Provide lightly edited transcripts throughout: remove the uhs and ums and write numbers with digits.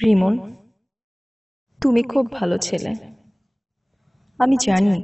রিমন, তুমি খুব ভালো ছেলে। আমি জানি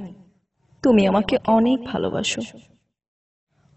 তুমি আমাকে অনেক ভালোবাসো।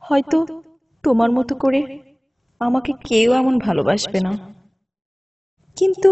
হয়তো তোমার মতো করে আমাকে কেউ এমন ভালোবাসবে না, কিন্তু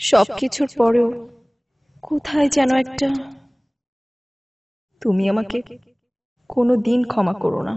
সবকিছুর পরেও কোথায় যেন একটা তুমি আমাকে কোনো দিন ক্ষমা করো না।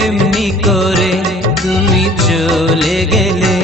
এমনি করে তুমি চলে গেলে,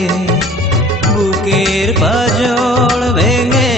বুকের পাঁজর ভেঙে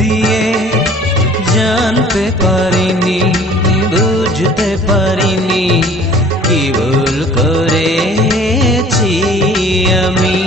দিয়ে। জানতে পারিনি, বুঝতে পারিনি কি ভুল করেছি আমি।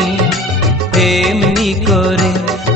এমনি করে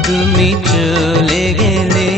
তুমি চলে গেলে,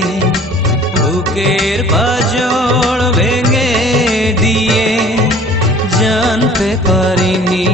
বুকের পাঁজর ভেঙে দিয়ে। জানতে পারিনি,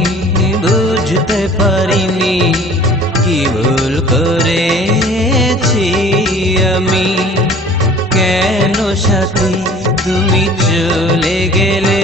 বুঝতে পারিনি কি ভুল করেছি আমি। কেন সাথী তুমি চলে গেলে?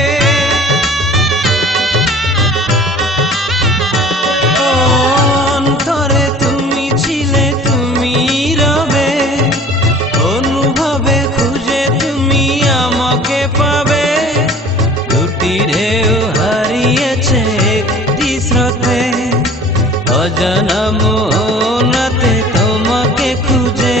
অজানা মনেতে তোমাকে খুঁজে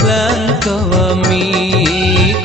ক্লান্ত আমি।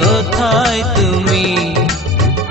কোথায় তুমি?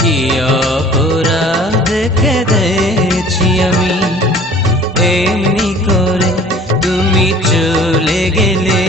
কি অপরাধ কেঁদেছি আমি? এমনি করে তুমি চলে গেলে,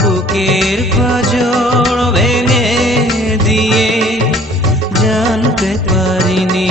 বুকের পাঁজর ভেঙে দিয়ে। জানতে পারিনি,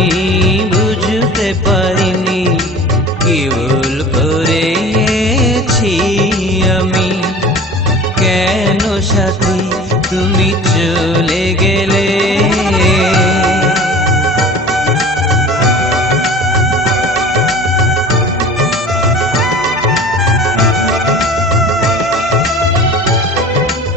বুঝতে পারিনি কি ভুল করেছি আমি। কেন সাথী তুমি চলে গেলে?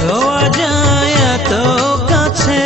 ছোঁয়া যায় এত কাছে,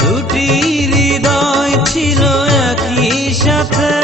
দুটি হৃদয় ছিল একই সাথে।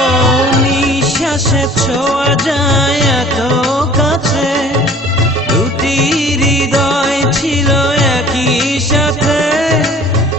ও নিঃশ্বাসে ছোঁয়া যায় এত কাছে, দুটি হৃদয় ছিল একই সাথে।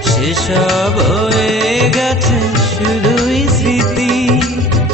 সেসব হয়ে গেছে শুধুই স্মৃতি,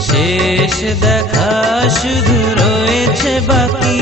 শেষ দেখা শুধু রয়েছে বাকি।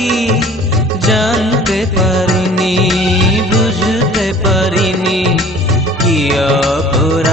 জানতে পারিনি, বুঝতে পারিনি কি অপরাধ